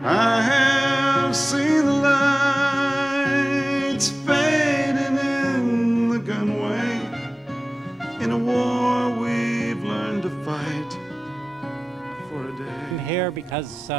I have seen the lights fading in the gunway. In a war we've learned to fight for a day. I'm here because,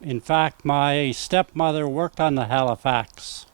in fact, my stepmother worked on the Halifax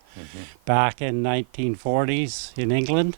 back in 1940s in England.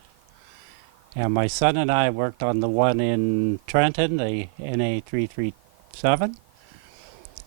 And my son and I worked on the one in Trenton, the NA337.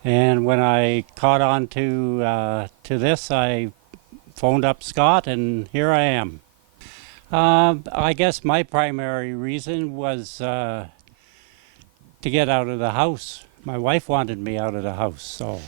And when I caught on to this, I phoned up Scott, and here I am. I guess my primary reason was to get out of the house. My wife wanted me out of the house, so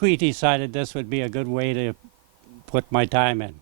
we decided this would be a good way to put my time in.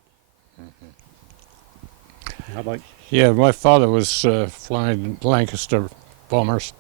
How about? Yeah, my father was flying Lancaster bombers,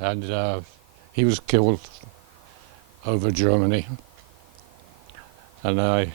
and he was killed over Germany. And I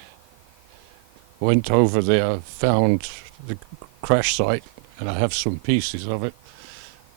went over there, found the crash site, and I have some pieces of it,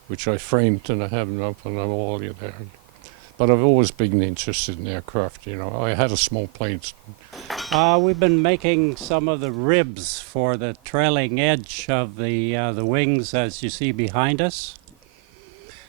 which I framed, and I have them up on the wall there. But I've always been interested in aircraft, you know. I had a small plane. We've been making some of the ribs for the trailing edge of the wings, as you see behind us.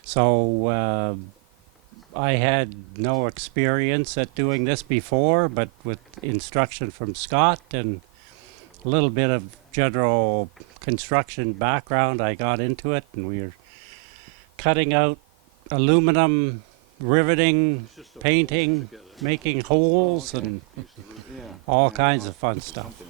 So I had no experience at doing this before, but with instruction from Scott and a little bit of general construction background, I got into it, and we were cutting out aluminum, riveting, painting, making holes, and all kinds of fun stuff.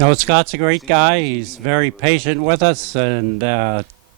No, Scott's a great guy. He's very patient with us and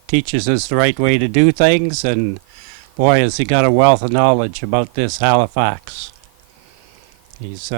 teaches us the right way to do things, and boy, has he got a wealth of knowledge about this Halifax. He's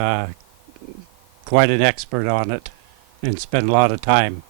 quite an expert on it and spent a lot of time.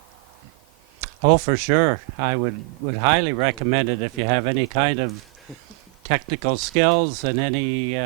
Oh, for sure. I would highly recommend it if you have any kind of technical skills and any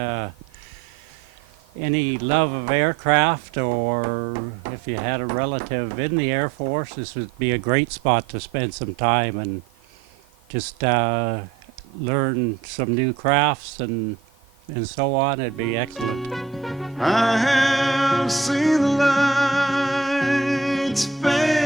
love of aircraft, or if you had a relative in the Air Force, this would be a great spot to spend some time and just learn some new crafts and so on. It'd be excellent. I have seen the lights fade